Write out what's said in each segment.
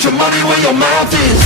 Put your money where your mouth is.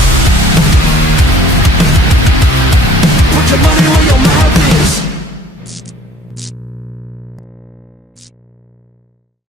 Put your money where your mouth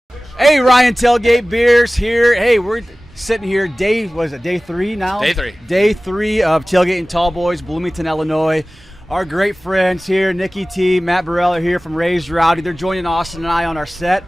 is. Hey, Ryan Tailgate Beers here. Hey, we're sitting here day 3 now? Day 3. Day 3 of Tailgate and Tall Boys, Bloomington, Illinois. Our great friends here, Nikki T, Matt Burrell are here from Rowdy. They're joining Austin and I on our set.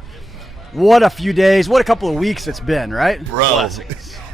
What a few days, what a couple of weeks it's been, right? Bro,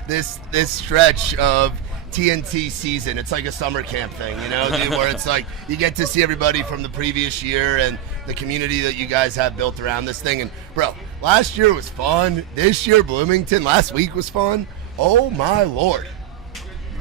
this stretch of TNT season, it's like a summer camp thing, you know, dude, where it's like you get to see everybody from the previous year and the community that you guys have built around this thing. And, bro, last year was fun. This year, Bloomington, last week was fun. Oh, my Lord.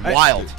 Wild.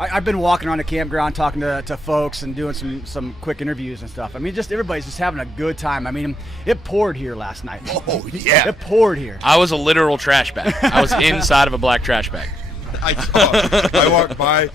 I've been walking around the campground talking to folks and doing some quick interviews and stuff. I mean, just everybody's just having a good time. I mean, it poured here last night. Oh, yeah. It poured here. I was a literal trash bag. I was inside of a black trash bag. I walked by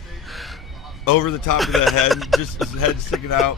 over the top of the head, just his head sticking out.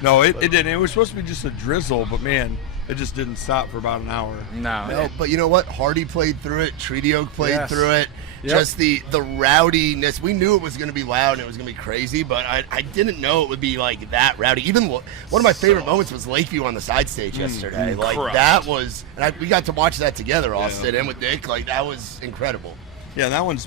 No, it didn't. It was supposed to be just a drizzle, but man, it just didn't stop for about an hour. No. But you know what? Hardy played through it. Treaty Oak played through it. Yep. Just the rowdiness. We knew it was going to be loud and it was going to be crazy, but I didn't know it would be like that rowdy. Even one of my favorite moments was Lakeview on the side stage yesterday. Like correct. that was, and we got to watch that together, Austin, and with Nick. Like that was incredible. Yeah, and that one's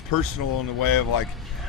personal in the way of like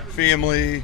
family,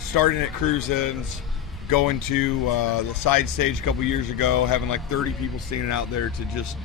starting at cruise-ins, going to the side stage a couple years ago, having like 30 people standing out there to just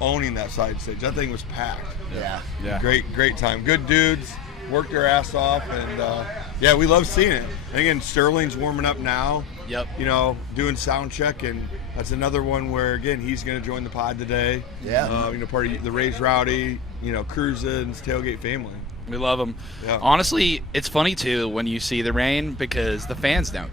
owning that side stage. That thing was packed. Yeah. Great time. Good dudes, worked their ass off, and yeah, we love seeing it. And again, Sterling's warming up now. Yep. You know, doing sound check, and that's another one where again he's going to join the pod today. Yeah. You know, part of the Raised Rowdy, you know, cruise-ins, tailgate family. We love them. Yeah. Honestly, it's funny, too, when you see the rain because the fans don't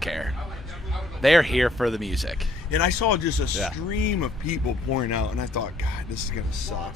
care. They're here for the music. And I saw just a stream of people pouring out, and I thought, God, this is going to suck.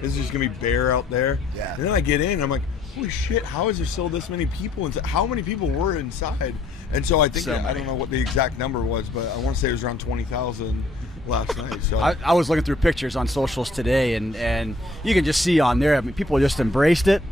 This is just going to be bare out there. Yeah. And then I get in, and I'm like, holy shit, how is there still this many people inside? How many people were inside? And so I think, I don't know what the exact number was, but I want to say it was around 20,000 last night. So I was looking through pictures on socials today, and you can just see on there, I mean, people just embraced it.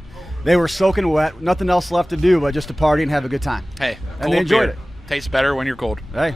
They were soaking wet, nothing else left to do but just to party and have a good time. Hey, and they enjoyed beer. it. Tastes better when you're cold. Hey.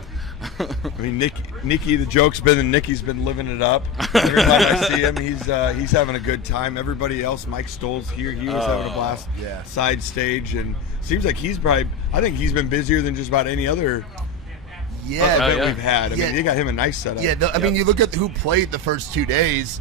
I mean, Nicky, the joke's been that Nicky's been living it up. Every time I see him, he's having a good time. Everybody else, Mike Stoll's here. He was having a blast. Yeah. Side stage, and seems like I think he's been busier than just about any other event we've had. I mean, they got him a nice setup. Yeah, I mean, you look at who played the first 2 days.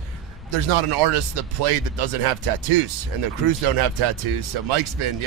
There's not an artist that played that doesn't have tattoos, and the crews don't have tattoos. So Mike's been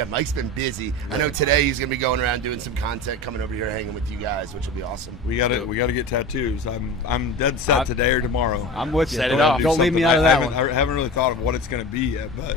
busy. Yeah. I know today he's gonna be going around doing some content, coming over here hanging with you guys, which will be awesome. We gotta get tattoos. I'm dead set today or tomorrow. I'm with you. Set it off. Don't leave me out of that one. I haven't really thought of what it's gonna be yet, but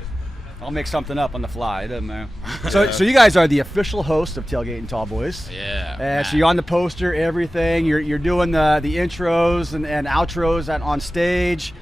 I'll make something up on the fly. It doesn't matter. So you guys are the official host of Tailgate and Tall Boys. Yeah. So you're on the poster, everything. You're doing the intros and outros on stage.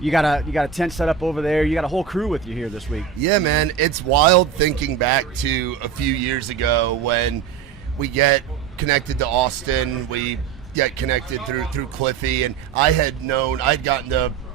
You got a tent set up over there. You got a whole crew with you here this week. Yeah, man, it's wild thinking back to a few years ago when we get connected to Austin. We get connected through Cliffy, and I'd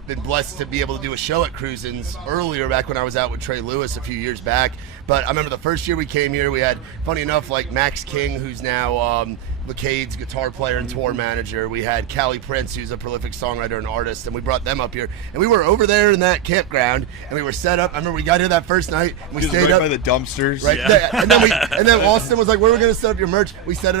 been blessed to be able to do a show at Cruisin's earlier back when I was out with Trey Lewis a few years back. But I remember the first year we came here, we had, funny enough, like Max King, who's now McCade's guitar player and tour manager. We had Callie Prince, who's a prolific songwriter and artist, and we brought them up here. And we were over there in that campground, and we were set up. I remember we got here that first night, and we stayed right up by the dumpsters. Right, and then Austin was like, "Where are we gonna set up your merch?" We set it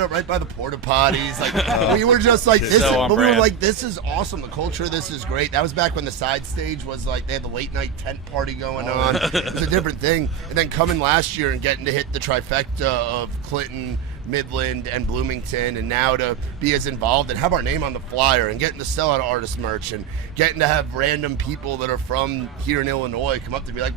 up right by the porta potties. Like we were just like, "This," but we were like, "This is awesome. The culture of this is great." That was back when the side stage was like they had the late night tent party going on. It was a different thing. And then coming last year and getting to hit the trifecta of Clinton, Midland, and Bloomington, and now to be as involved and have our name on the flyer and getting to sell out artist merch and getting to have random people that are from here in Illinois come up to be like,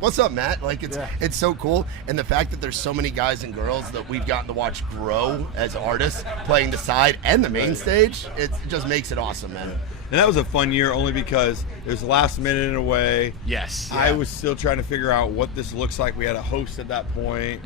"What's up, Matt?" Like it's so cool. And the fact that there's so many guys and girls that we've gotten to watch grow as artists playing the side and the main stage, it just makes it awesome, man. And that was a fun year only because it was last minute in a way. Yes. I was still trying to figure out what this looks like. We had a host at that point,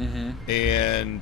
and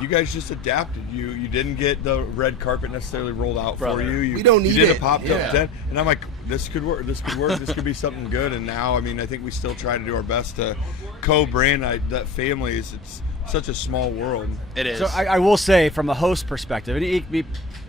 you guys just adapted. You didn't get the red carpet necessarily rolled out for you. We don't need you did it. a popped Yeah. up tent, and I'm like, this could work. This could work. This could be something good. And now, I mean, I think we still try to do our best to co-brand that families. It's such a small world. It is. So I will say, from a host perspective, and he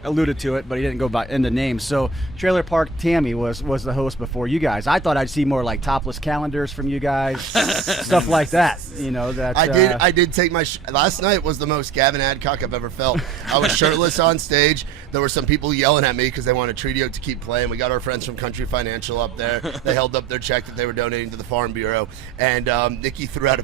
alluded to it, but he didn't go by into names. So Trailer Park Tammy was the host before you guys. I thought I'd see more like topless calendars from you guys, stuff like that. You know that. I did take my last night was the most Gavin Adcock I've ever felt. I was shirtless on stage. There were some people yelling at me because they wanted Treaty Oak to keep playing. We got our friends from Country Financial up there. They held up their check that they were donating to the Farm Bureau, and Nikki threw out a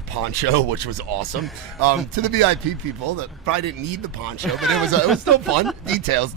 poncho, which was awesome. To the VIP people that probably didn't need the poncho, but it was still fun. Details.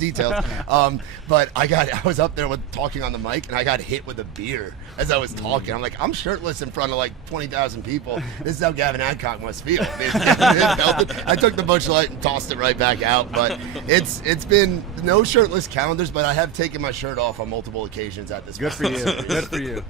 But I was up there talking on the mic, and I got hit with a beer as I was talking. I'm like, I'm shirtless in front of like 20,000 people. This is how Gavin Adcock must feel. I took the Busch Light and tossed it right back out. But it's been no shirtless calendars, but I have taken my shirt off on multiple occasions at this. Good for you. Good for you.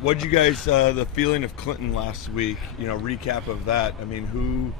What'd you guys? The feeling of Clinton last week. Recap of that. I mean, who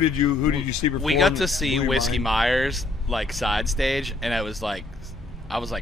did you see perform? We got to see Blew Whiskey your mind? Myers like side stage, and I was like,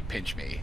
pinch me.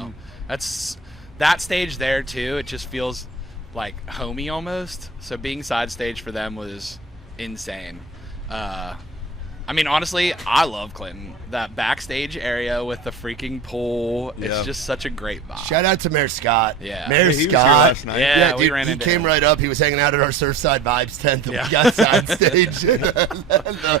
That's that stage there too. It just feels like homey almost. So being side stage for them was insane. I mean, honestly, I love Clinton. That backstage area with the freaking pool, Yeah. it's just such a great vibe. Shout out to Mayor Scott. Yeah. Mayor He was here Scott. last night. Yeah, we dude, ran he into came him. right up. He was hanging out at our Surfside Vibes tent. And Yeah. We got side stage, the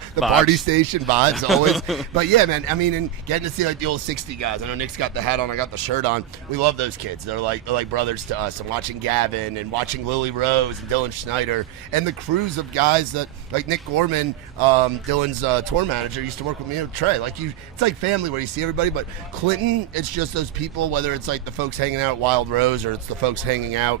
party station vibes always. But yeah, man. I mean, and getting to see like the old 60 guys. I know Nick's got the hat on. I got the shirt on. We love those kids. They're like brothers to us. And watching Gavin and watching Lily Rose and Dylan Schneider and the crews of guys that like Nick Gorman, Dylan's tour manager, used to work with me and Trey. It's like family where you see everybody. But Clinton, it's just those people, whether it's like the folks hanging out at Wild Rose or it's the folks hanging out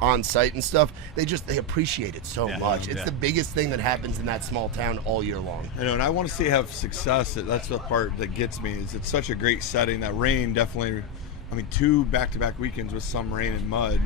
on site and stuff, they appreciate it so much. It's the biggest thing that happens in that small town all year long. I know, and I want to see have success. That's the part that gets me. Is it's such a great setting. That rain definitely. I mean, 2 back-to-back weekends with some rain and mud,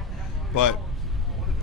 but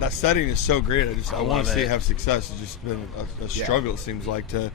that setting is so great. I want to see it have success. It's just been a struggle. It seems like to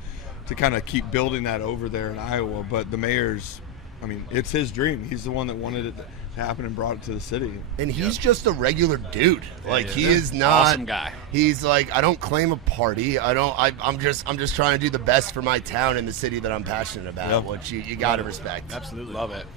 kind of keep building that over there in Iowa. But the mayor's, I mean, it's his dream. He's the one that wanted it to happen and brought it to the city. And he's just a regular dude. He is not Awesome guy. He's like, I don't claim a party. I'm just trying to do the best for my town and the city that I'm passionate about, Yep. which you got to respect. Absolutely. Love it.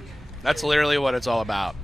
That's literally what it's all about.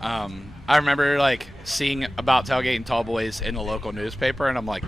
I remember seeing about Tailgating Tall Boys in the local newspaper, and I'm like,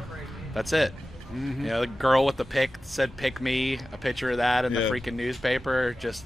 that's it. Mm-hmm. The girl with the pick said "pick me," a picture of that in the freaking newspaper. Just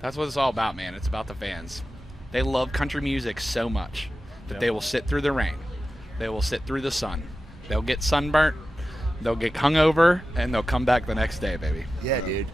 that's what it's all about, man. It's about the fans. They love country music so much that they will sit through the rain, they will sit through the sun, they'll get sunburnt, they'll get hungover, and they'll come back the next day, baby. Yeah, dude.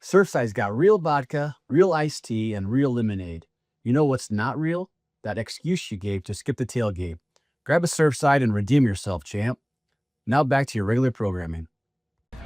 Surfside's got real vodka, real iced tea, and real lemonade. You know what's not real? That excuse you gave to skip the tailgate. Grab a Surfside and redeem yourself, champ. Now back to your regular programming.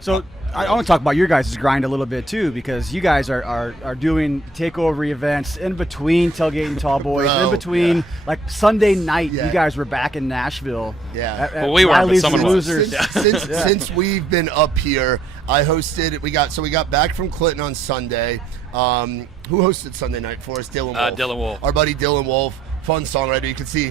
So I want to talk about your guys' grind a little bit too, because you guys are doing takeover events in between Tailgating Tall Boys, Bro, in between like Sunday night. Yeah. You guys were back in Nashville. Yeah. Well, we weren't, but Riley's someone and was. Losers. Since we've been up here, I hosted. We got back from Clinton on Sunday. Who hosted Sunday night for us? Dylan Wolf. Dylan Wolf. Our buddy Dylan Wolf. Fun songwriter. You can see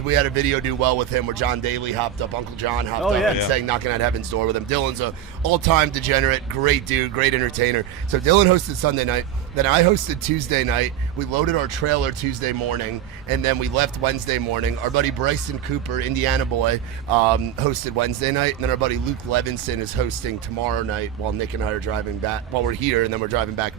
we had a video do well with him where John Daly hopped up, Uncle John hopped up and sang Knocking at Heaven's Door with him. Dylan's a all-time degenerate, great dude, great entertainer. So Dylan hosted Sunday night. Then I hosted Tuesday night. We loaded our trailer Tuesday morning, and then we left Wednesday morning. Our buddy Bryson Cooper, Indiana boy, hosted Wednesday night, and then our buddy Luke Levinson is hosting tomorrow night while Nick and I are driving back. While we're here, and then we're driving back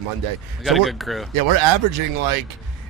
Monday. We got a good crew. Yeah, we're averaging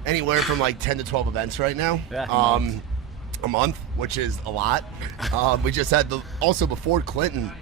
anywhere from 10 to 12 events right now. A month, which is a lot. We just had also before Clinton.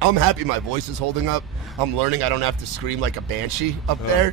I'm happy my voice is holding up. I'm learning I don't have to scream like a banshee up there,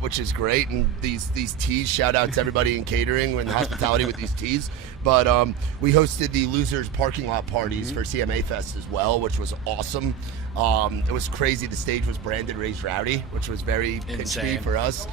which is great. And these teas, shout out to everybody in catering and hospitality with these teas. But we hosted the Losers parking lot parties for CMA Fest as well, which was awesome. It was crazy. The stage was branded Raised Rowdy, which was very pinch me Insane. for us.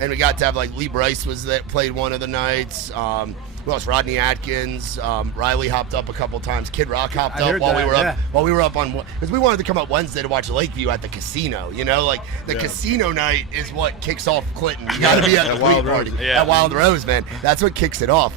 And we got to have like Lee Bryce was that played one of the nights. Who else? Rodney Atkins. Riley hopped up a couple times. Kid Rock hopped up while we were up on, because we wanted to come up Wednesday to watch Lakeview at the casino. You know, like the casino night is what kicks off Clinton. You got to be at the Wild party at Wild Rose, man. That's what kicks it off.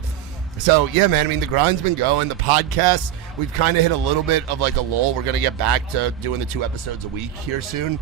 So yeah, man. I mean, the grind's been going. The podcast, we've kind of hit a little bit of like a lull. We're gonna get back to doing the 2 episodes a week here soon.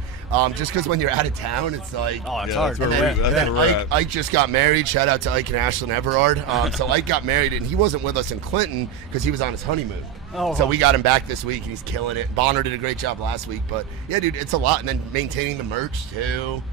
Just because when you're out of town, it's like it's hard. And then Ike just got married. Shout out to Ike and Ashlyn Everard. So Ike got married, and he wasn't with us in Clinton because he was on his honeymoon. So we got him back this week, and he's killing it. Bonner did a great job last week, but yeah, dude, it's a lot. And then maintaining the merch too.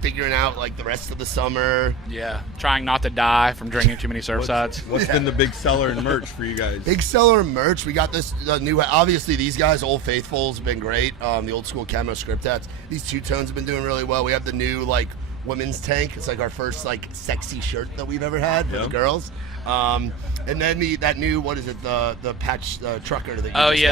Figuring out like the rest of the summer. Yeah, trying not to die from drinking too many Surfsides. What's been the big seller in merch for you guys? Big seller in merch. We got this new. Obviously, these guys, Old Faithfuls, have been great. The old school camo script hats. These two-tones have been doing really well. We have the new like women's tank. It's like our first like sexy shirt that we've ever had for the girls. And then that new, what is it, the patch trucker that you the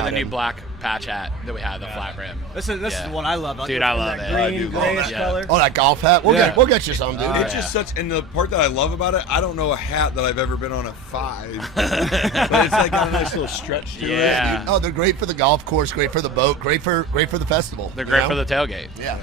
got new in. black patch hat that we have, the flat brim. This is the one I love. Dude, I love that it. green, grayish color. Oh, that golf hat. We'll get you some, dude. It's just such, and the part that I love about it, I don't know a hat that I've ever been on a 5, but it's like got a nice little stretch to it. Oh, they're great for the golf course, great for the boat, great for the festival. They're great for the tailgate. Yeah.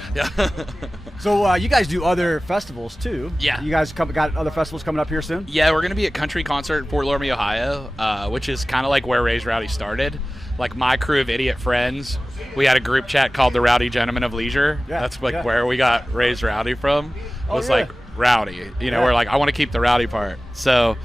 So you guys do other festivals too? Yeah. You guys got other festivals coming up here soon? Yeah, we're going to be at Country Concert in Fort Laramie, Ohio, which is kind of like where Raised Rowdy started. Like my crew of idiot friends, we had a group chat called the Rowdy Gentlemen of Leisure. Yeah, That's like where we got Raised Rowdy from. Was really? like rowdy. You know, we're like, I want to keep the rowdy part. So,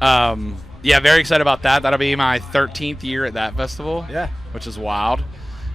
yeah, very excited about that. That'll be my 13th year at that festival. Yeah. Which is wild.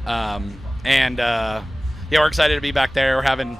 Yeah, we're excited to be back there. We're having,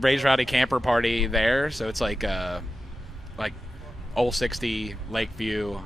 Raised Rowdy camper party there. So it's like Old 60, Lakeview,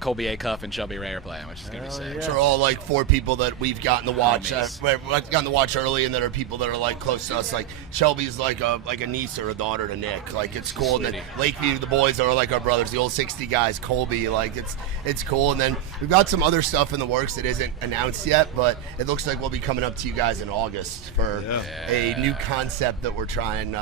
Colby A. Cuff, and Shelby Ray are playing, which is going to be sick. Which are all like 4 people that we've gotten to watch. Homies. We've gotten to watch early, and that are people that are like close to us. Like Shelby's like a niece or a daughter to Nick. Like it's cool. And then Lakeview, the boys are like our brothers. The Old 60 guys, Colby. Like it's cool. And then we've got some other stuff in the works that isn't announced yet, but it looks like we'll be coming up to you guys in August for a new concept that we're trying.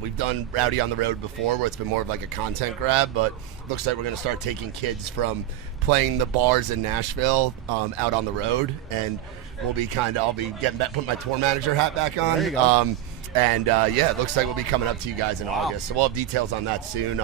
We've done Rowdy on the Road before, where it's been more of like a content grab, but it looks like we're going to start taking kids from playing the bars in Nashville out on the road, and I'll be getting back, putting my tour manager hat back on. There you go. It looks like we'll be coming up to you guys in August, so we'll have details on that soon.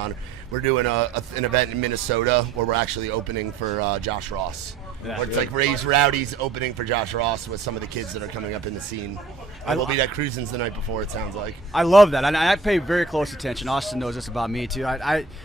We're doing an event in Minnesota where we're actually opening for Josh Ross. Yeah, where it's like Raised Rowdy's opening for Josh Ross with some of the kids that are coming up in the scene. We'll be at Cruisins the night before, it sounds like. I love that, and I pay very close attention. Austin knows this about me too.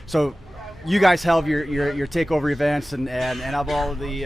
So you guys have your takeover events and have all of the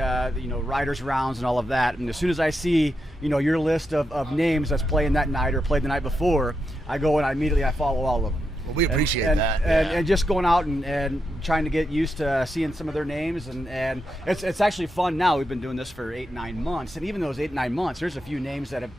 riders rounds and all of that. And as soon as I see your list of names that's playing that night or played the night before, I go and I follow all of them. Well, we appreciate that. And just going out and trying to get used to seeing some of their names, and it's actually fun now. We've been doing this for 8-9 months, and even those 8-9 months, there's a few names that have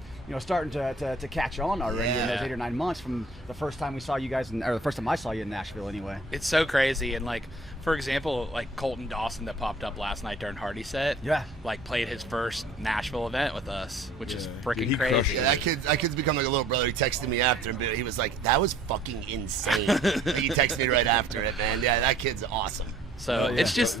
starting to catch on already in those 8 or 9 months from the first time we saw you guys, or the first time I saw you in Nashville anyway. It's so crazy. And like, for example, like Colton Dawson that popped up last night during Hardy set, like played his first Nashville event with us, which is freaking crazy. Yeah, that kid's become like a little brother. He texted me after, and he was like, that was fucking insane. He texted me right after it, man. Yeah, that kid's awesome. So it's just,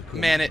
man,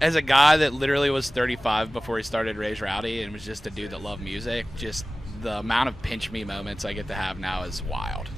as a guy that literally was 35 before he started Raised Rowdy and was just a dude that loved music, just the amount of pinch me moments I get to have now is wild.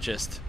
Just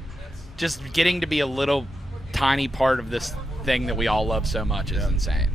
getting to be a little tiny part of this thing that we all love so much is insane.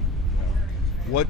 What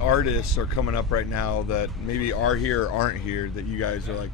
artists are coming up right now that maybe are here or aren't here that you guys are like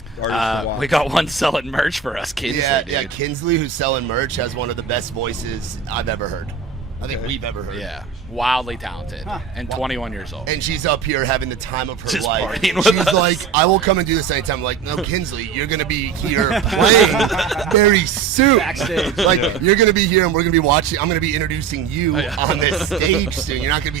artists to watch? We got one selling merch for us, Kinsley. Yeah, Kinsley, who's selling merch, has one of the best voices I've ever heard. I think we've ever heard. Yeah, wildly talented, and 21 years old. And she's up here having the time of her Just life. partying with She's us. like, I will come and do this anytime. I'm like, no, Kinsley, you're going to be here playing very soon. Backstage. Like, you're going to be here, and we're going to be watching. I'm going to be introducing you on this stage soon. You're not going to be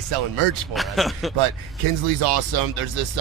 selling merch for us. But Kinsley's awesome. There's this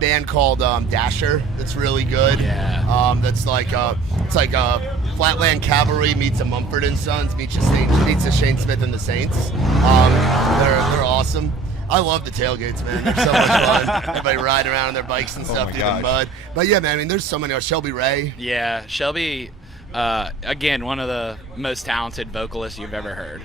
band called Dasher that's really good. Yeah. That's like it's like a Flatland Cavalry meets a Mumford and Sons meets a Shane Smith and the Saints. They're awesome. I love the tailgates, man. They're so much fun. Everybody riding around on their bikes and stuff through the mud. But yeah, man, I mean, there's so many. Shelby Ray. Yeah, Shelby, again, one of the most talented vocalists you've ever heard.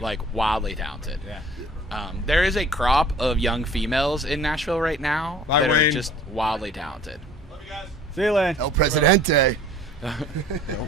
Like, wildly talented. Yeah. There is a crop of young females in Nashville right now that Wayne. are just wildly talented. See you, Lane. El Presidente.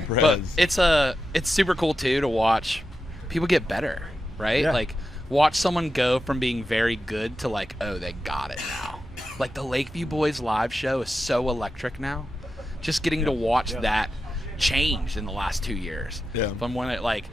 But it's super cool too to watch people get better, right? Yeah. Like watch someone go from being very good to like, oh, they got it now. Like the Lakeview Boys live show is so electric now. Just getting to watch that change in the last 2 years. Yeah. From when it like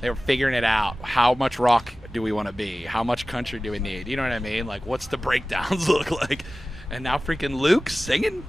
they were figuring it out. How much rock do we want to be? How much country do we need? You know what I mean? Like what's the breakdowns look like? And now freaking Luke's singing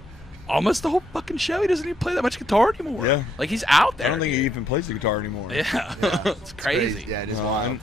almost the whole fucking show. He doesn't even play that much guitar anymore. Yeah. Like he's out there. I don't think he even plays the guitar anymore. Yeah. It's crazy. Yeah, it is wild.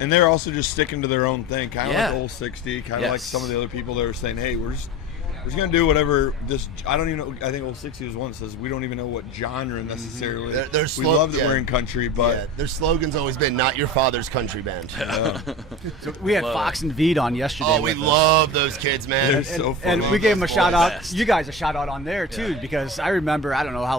And they're also just sticking to their own thing, kind of Yeah. like Old 60, kind of like Yes. some of the other people that are saying, hey, we're just going to do whatever this, I don't even know, I think Old 60 was one that says, we don't even know what genre necessarily. Their We love that yeah. we're in country, but Yeah, their slogan's always been "Not your father's country band." So we had Love Fox and Veed on yesterday. Oh, we with us. love those kids, man. They're so funny. And we gave them a shout out. best. You guys a shout out on there too, because I remember, I don't know how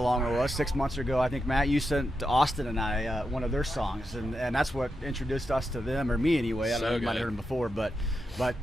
long it was, 6 months ago. I think Matt, you sent to Austin and I one of their songs, and that's what introduced us to them, or me anyway. I don't So know, you might have good. heard them before, but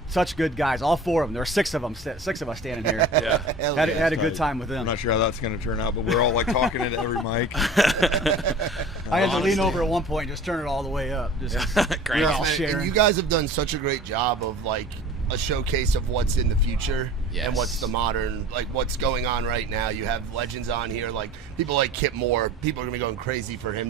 such good guys, all four of them. There were six of them, six of us standing here. Yeah. Hell had, yeah. had a good Right. time with I'm them. not sure how that's going to turn out, but we're all like talking into every mic. I had to lean Honestly. over at one point, and just turn it all the way up. Just, Great. we're all And sharing. you guys have done such a great job of like a showcase of what's in the future Yes. and what's the modern, like what's going on right now. You have legends on here, like people like Kip Moore. People are gonna be going crazy for him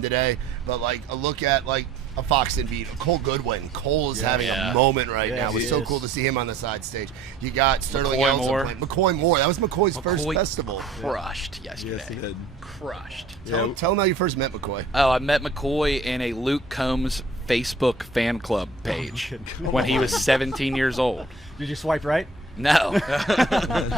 today. But like a look at like a Fox and Beat, a Cole Goodwin. Cole is having Yeah. a moment right Yes, now. It was he so is. cool to see him on the side stage. You got Sterling McCoy Elson Moore. playing. McCoy Moore. That was McCoy's first McCoy festival. Crushed yesterday. Yes, he did. Crushed. Tell him how you first met McCoy. Oh, I met McCoy in a Luke Combs Facebook fan club page when he was 17 years old. Did you swipe right? No.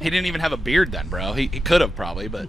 He didn't even have a beard then, bro. He could have probably, but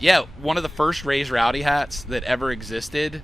yeah, one of the first Raised Rowdy hats that ever existed,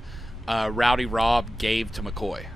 Rowdy Rob gave to McCoy.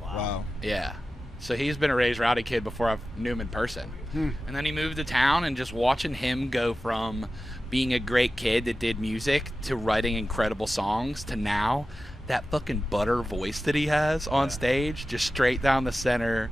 Wow. Yeah. So he's been a Raised Rowdy kid before I knew him in person. And then he moved to town, and just watching him go from being a great kid that did music to writing incredible songs to now that fucking butter voice that he has on stage, just straight down the center,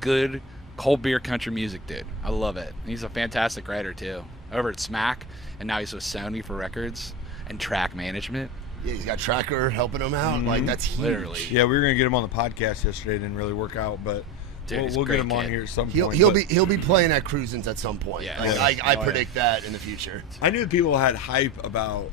good cold beer country music, dude. I love it. He's a fantastic writer too. Over at Smack, and now he's with Sony for records and track management. Yeah, he's got Tracker helping him out. Like that's huge. Literally. Yeah, we were going to get him on the podcast yesterday. It didn't really work out, but Dude, he's a we'll get great him on kid. here at some He'll point. he'll but be playing at Cruisins at some point. Yeah. Like, Yeah. I Oh, yeah. predict that in the future. I knew people had hype about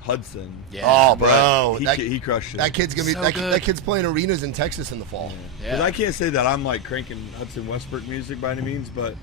Hudson. Yeah. Oh, but bro, he crushed it. that kid's gonna be So that, good. that kid's playing arenas in Texas in the fall. Because Yeah. I can't say that I'm like cranking Hudson Westbrook music by any means, but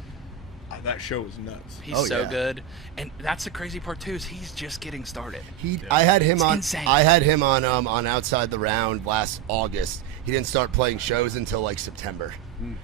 that show was nuts. He's Oh, so yeah. good. And that's the crazy part too, is he's just getting started. I had him It's on. insane. I had him on Outside the Round last August. He didn't start playing shows until like September.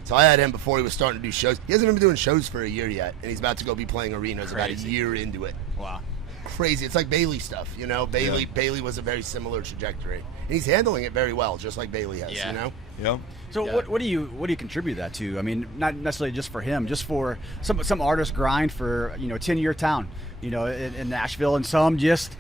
So I had him before he was starting to do shows. He hasn't even been doing shows for a year yet, and he's about to go be playing arenas about a Crazy. year into it. Wow. Crazy. It's like Bailey stuff, you know. Bailey was a very similar trajectory, and he's handling it very well, just like Bailey has. Yeah. You know. Yep. So Yeah. what do you contribute that to? I mean, not necessarily just for him, just for some artists grind for 10-year town, in Nashville, and some just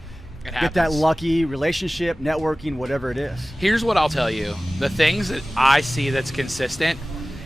It get that happens. lucky relationship, networking, whatever it is. Here's what I'll tell you. The things that I see that's consistent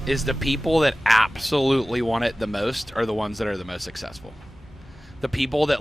is the people that absolutely want it the most are the ones that are the most successful. The people that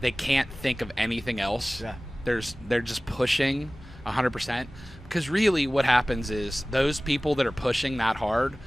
they can't think of anything else. Yeah. They're just pushing 100%. Because really what happens is those people that are pushing that hard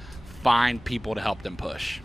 find people to help them push.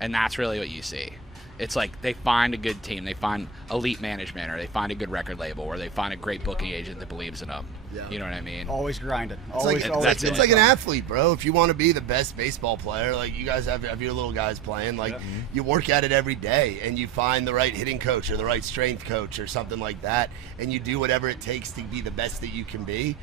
And that's really what you see. It's like they find a good team, they find elite management, or they find a good record label, or they find a great booking agent that believes in them. Yeah. You know what I mean? Always grinding. It's Always, like, always that's doing it's like an something. athlete, bro. If you want to be the best baseball player, like you guys have your little guys playing, like you work at it every day, and you find the right hitting coach or the right strength coach or something like that, and you do whatever it takes to be the best that you can be.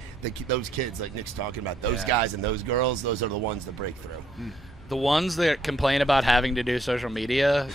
Those kids, like Nick's talking about, those Yeah. guys and those girls, those are the ones that break through. The ones that complain about having to do social media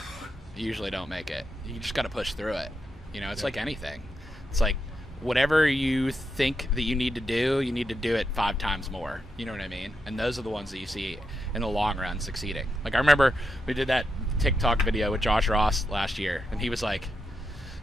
usually don't make it. You just got to push through it. It's like anything. It's like whatever you think that you need to do it 5 times more. You know what I mean? And those are the ones that you see in the long run succeeding. Like I remember we did that TikTok video with Josh Ross last year, and he was like,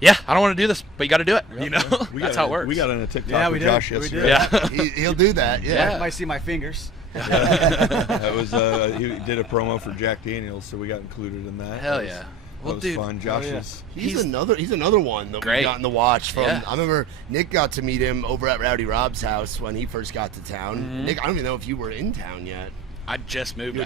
"Yeah, I don't want to do this, but you got to do it." You know, that's how it works. We got on a TikTok with Josh yesterday. Yeah, he'll do that. Yeah, You might see my fingers. That was he did a promo for Jack Daniels, so we got included in that. Hell yeah. That was fun. Josh is he's another one that we've gotten to watch from. Yeah. I remember Nick got to meet him over at Rowdy Rob's house when he first got to town. Nick, I don't even know if you were in town yet. I just moved. You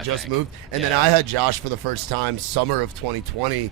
just moved, and then I had Josh for the first time summer of 2020.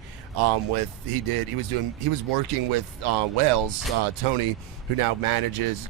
He was working with Wales, Tony, who now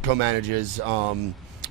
co-manages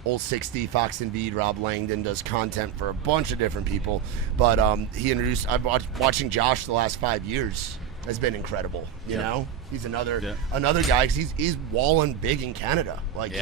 Old 60, Fox and Veed, Rob Langdon, does content for a bunch of different people. But I've watching Josh the last 5 years has been incredible. You know, he's another guy because he's walling big in Canada. Like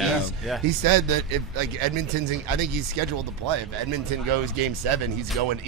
he said that if like Edmonton's, I think he's scheduled to play. If Edmonton goes Game 7, he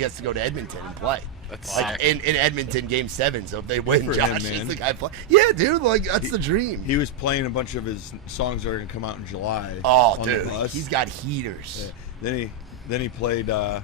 has to go to Edmonton and play. That's like in Edmonton Game 7. So if they win, for Josh him, is the guy play. Yeah, dude, like that's the dream. He was playing a bunch of his songs that are gonna come out in July. Oh, on dude, the bus. he's got heaters. Yeah. Then he played the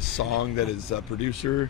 song that his producer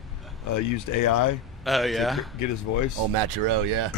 used AI. Oh yeah. To get his voice. Oh, Matt Giroux, yeah.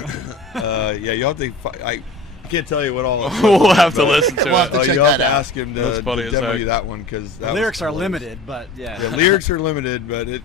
You have to. I can't tell you what all. We'll have to listen to We'll have it. to check you'll have that to out. ask him to, That's funny to as demo heck. you that one because The lyrics are limited, but Yeah, lyrics are limited, but it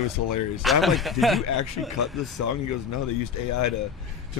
was hilarious. And I'm like, did you actually cut this song? He goes, no, they used AI to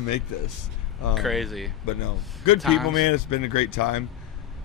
make this. Crazy. But no, good people, Times. man. It's been a great time.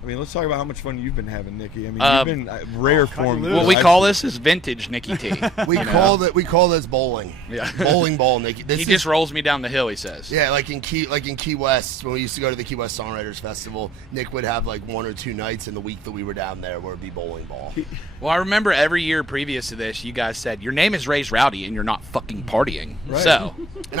I mean, let's talk about how much fun you've been having, Nikki. I mean, you've been rare form. What we call this is vintage Nicky T. We call this bowling. Yeah. Bowling ball, Nicky. He just rolls me down the hill, he says. Yeah, like in Key West, when we used to go to the Key West Songwriters Festival, Nick would have like 1 or 2 nights in the week that we were down there where it'd be bowling ball. Well, I remember every year previous to this, you guys said, your name is Ray's Rowdy and you're not fucking partying. Right. So, And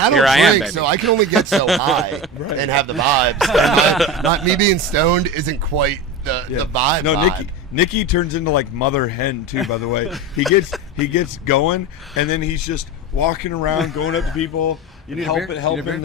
I here don't I am, drink, baby. so I can only get so high and have the vibes. And me being stoned isn't quite the vibe. No, vibe. Nicky turns into like mother hen too. By the way, he gets going, and then he's just walking around, going up to people, helping.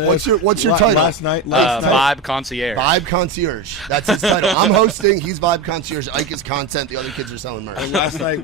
What's your title? Last night, Vibe Concierge. Vibe Concierge. That's his title. I'm hosting. He's Vibe Concierge. Ike is content. The other kids are selling merch. And last night,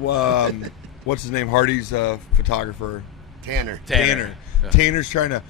what's his name? Hardy's photographer, Tanner. Yeah. Tanner's trying to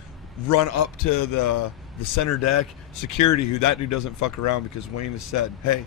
run up to the center deck. Security, who that dude doesn't fuck around because Wayne has said, hey,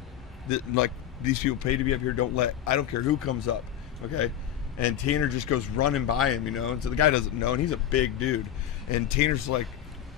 these people pay to be up here. I don't care who comes up, okay? And Tanner just goes running by him, and so the guy doesn't know, and he's a big dude. And Tanner's like,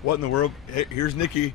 what in the world? Hey, here's Nicky.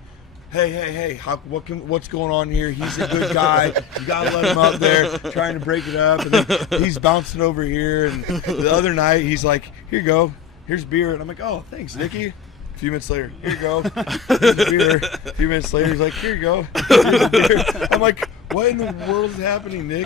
Hey, what's going on here? He's a good guy. You gotta let him up there, trying to break it up, and then he's bouncing over here. And the other night, he's like, here you go, here's beer, and I'm like, oh, thanks, Nicky. A few minutes later, here you go. Here's a beer. A few minutes later, he's like, here you go. Here's a beer. I'm like, what in the world is happening, Nick?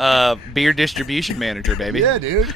Beer distribution manager, baby. Yeah, dude.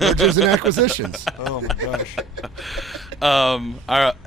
Mergers and acquisitions. Oh my gosh.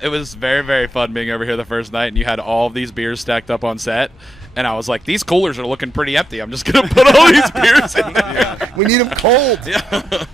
It was very, very fun being over here the first night, and you had all of these beers stacked up on set. And I was like, these coolers are looking pretty empty. I'm just going to put all these beers in there. We need them cold. Yeah.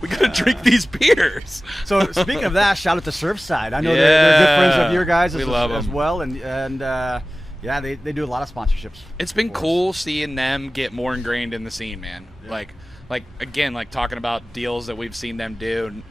We got to drink these beers. So speaking of that, shout out to Surfside. I know they're good friends of your guys We love as them. well, and they do a lot of sponsorships. It's been cool seeing them get more ingrained in the scene, man. Yeah. Like talking about deals that we've seen them do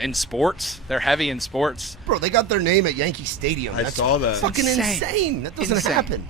in sports. They're heavy in sports. Bro, they got their name at Yankee Stadium. I saw that. Fucking insane. That doesn't happen.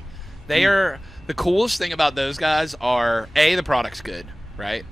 They are the coolest thing about those guys are the product's good, right?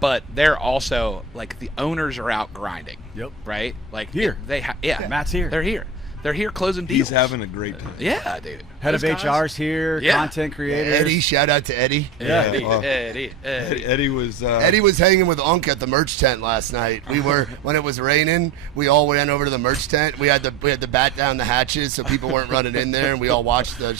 But they're also like the owners are out grinding. Yep. Right? Like Here. Matt's here. They're here. They're here closing deals. He's having a great time. Yeah, dude. Head of Those guys- HR's here, Yeah. content creators. Eddie, shout out to Eddie. Yeah. Eddie. Was Eddie was hanging with Unc at the merch tent last night. We were when it was raining. We all went over to the merch tent. We had to bat down the hatches so people weren't running in there, and we all watched the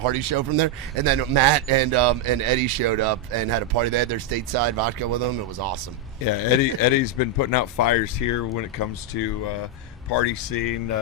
Hardy show from there. And then Matt and Eddie showed up and had a party. They had their stateside vodka with them. It was awesome. Yeah, Eddie's been putting out fires here when it comes to party scene,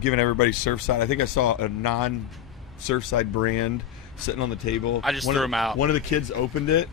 giving everybody Surfside. I think I saw a non-Surfside brand sitting on the table. I just threw them out. One of the kids opened it.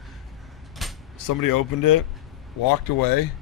Somebody opened it, walked away.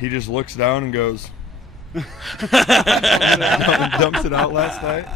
He just looks down and goes, Dumps it out last night.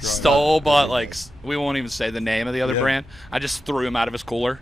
Stole, but like we won't even say the name of the other brand. I just threw him out of his cooler.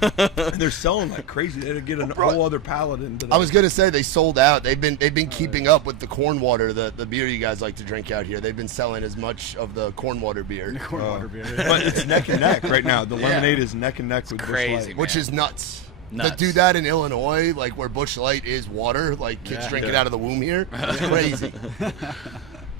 They're selling like crazy. They'd get a whole other pallet into that. I was gonna say they sold out. They've been keeping up with the corn water, the beer you guys like to drink out here. They've been selling as much of the corn water beer. But it's neck and neck right now. The lemonade is neck and neck with crazy, Busch Light. Which is nuts. Nuts. To do that in Illinois, like where Busch Light is water, like kids drink it out of the womb here, it's crazy.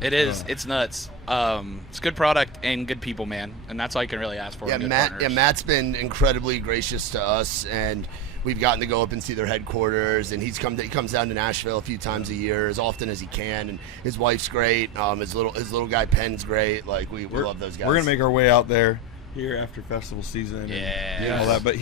It is. It's nuts. It's good product and good people, man, and that's all you can really ask for. Yeah, in good Matt. partners. Yeah, Matt's been incredibly gracious to us, and we've gotten to go up and see their headquarters. And he comes down to Nashville a few times a year, as often as he can. And his wife's great. His little guy Penn's great. Like we love those guys. We're gonna make our way out there here after festival season. And all that. But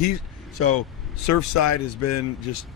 Surfside has been just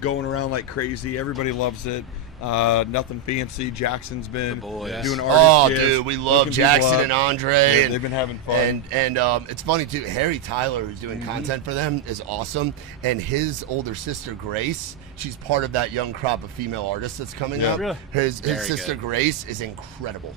going around like crazy. Everybody loves it. Nothing fancy. Jackson's been doing art. Dude, we love Jackson and Andre. Yeah, they've been having fun. And it's funny too. Harry Tyler, who's doing content for them, is awesome. And his older sister Grace, she's part of that young crop of female artists that's coming up. Really? His Very sister good. Grace is incredible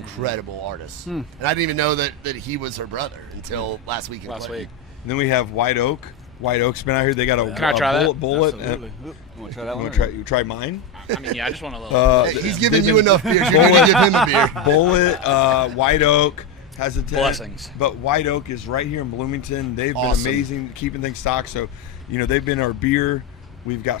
artist. And I didn't even know that he was her brother until last week. Last week. And then we have White Oak. White Oak's been out here. They got a, Can I try that? bullet. Absolutely. You want to try that You one? want to try mine? I mean, yeah, I just want a little. Hey, he's giving you enough beers. You're going to give him a beer. Bullet, White Oak has a tent. Blessings. But White Oak is right here in Bloomington. They've been Awesome. amazing keeping things stocked. So, they've been our beer. We've got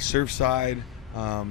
Surfside. Yeah,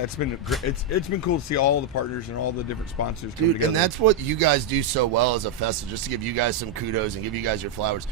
it's been cool to see all the partners and all the different sponsors come together. And that's what you guys do so well as a festival. Just to give you guys some kudos and give you guys your flowers.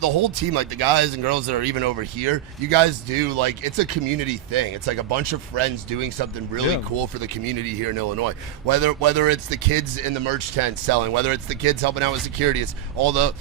The whole team, like the guys and girls that are even over here, you guys do, like, it's a community thing. It's like a bunch of friends doing something really cool for the community here in Illinois. Whether it's the kids in the merch tent selling, whether it's the kids helping out with security, it's all the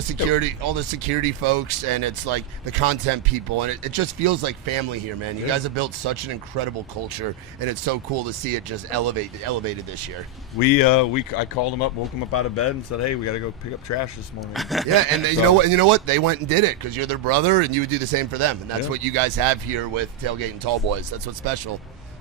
security folks, and it's like the content people, and it just feels like family here, man. You guys have built such an incredible culture, and it's so cool to see it just elevated this year. I called them up, woke them up out of bed, and said, "Hey, we got to go pick up trash this morning." Yeah, and you know what? And you know what? They went and did it because you're their brother, and you would do the same for them. And that's what you guys have here with Tailgate and Tall Boys. That's what's special.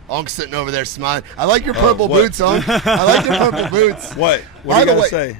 Unk's sitting over there smiling. I like your purple boots, Unk. I like your purple boots. What do By you the got way- to say?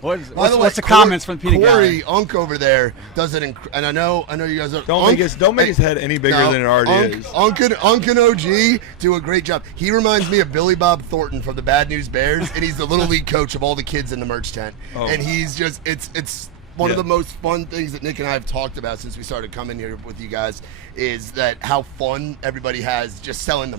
What's the comments from the Peanut Corey, guy? Unk over there does it, and I know you guys are. Don't make his head any bigger than it already is. Unk and OG do a great job. He reminds me of Billy Bob Thornton from the Bad News Bears, and he's the little league coach of all the kids in the merch tent. Oh. And he's just it's one of the most fun things that Nick and I have talked about since we started coming here with you guys is that how fun everybody has just selling the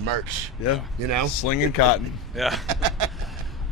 merch. Yeah, slinging cotton. Yeah.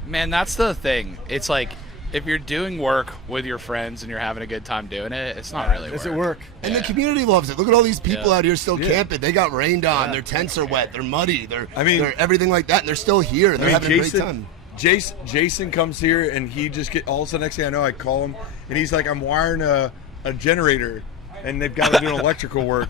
Man, that's the thing. It's like if you're doing work with your friends and you're having a good time doing it, it's not really Does work. it work? And the community loves it. Look at all these people out here still Yeah. camping. They got rained on. Their tents are wet. They're muddy. They're everything like that, and they're still here. And they're having a great time. Jason comes here and he just all of a sudden, next thing I know, I call him and he's like, "I'm wiring a generator," and they've got to do electrical work.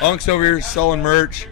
Unk's over here selling merch.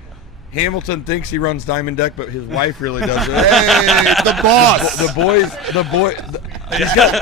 Hamilton thinks he runs Diamond Deck, but his wife really does it. Hey, the boss.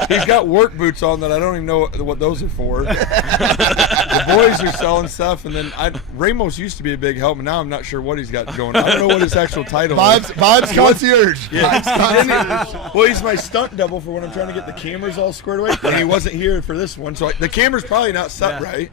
He's got work boots on that I don't even know what those are for. The boys are selling stuff, and then Ramos used to be a big help, and now I'm not sure what he's got going on. I don't know what his actual title is. Vibes concierge. Yeah. Vibes concierge. Well, he's my stunt double for when I'm trying to get the cameras all squared away, and he wasn't here for this one, so the camera's probably not set right.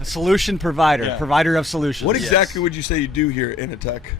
A solution provider, provider of solutions. What exactly would you say you do here in a tech?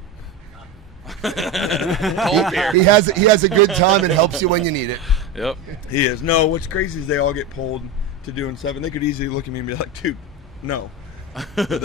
Cold beer. He has a good time and helps you when you need it. Yep. He is. No, what's crazy is they all get pulled to doing stuff, and they could easily look at me and be like, "Dude, no." But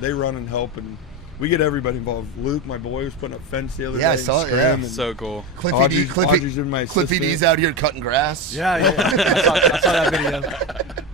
they run and help, and we get everybody involved. Luke, my boy, was putting up fence the other day. Yeah, I saw it, Scrim, yeah. and So cool. Audrey's been my Cliffy assistant. D's out here cutting grass. Yeah. I saw that video.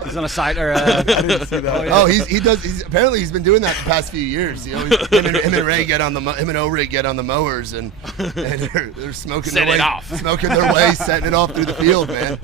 He's on a side or. I didn't see that. Oh, he's apparently he's been doing that the past few years. You know, him and Ray get on him and O-Ray get on the mowers and they're smoking Set their it way, off. smoking their way, setting it off through the field, man.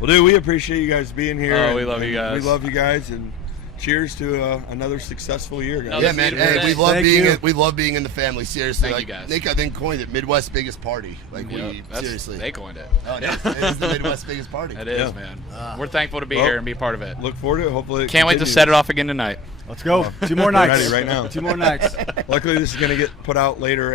Well, dude, we appreciate you guys being here. Oh, we and love you guys. We love you guys, and cheers to another successful year, guys. Yeah, man. Hey, we love Thank being you. we love being in the family. Seriously, Thank like you guys. Nick, I think coined it Midwest biggest party. Like we seriously. They coined it. Oh, it is the Midwest biggest party. It is, Yeah. man. We're thankful to be here and be part of it. Look forward to it. Hopefully, it Can't wait to continues. set it off again tonight. Let's go. 2 more I'm nights. ready right now. 2 more nights. Luckily, this is going to get put out later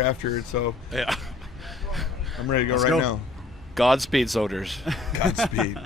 after it, so Yeah. I'm ready to go Let's right go. now. Godspeed, soldiers. Godspeed.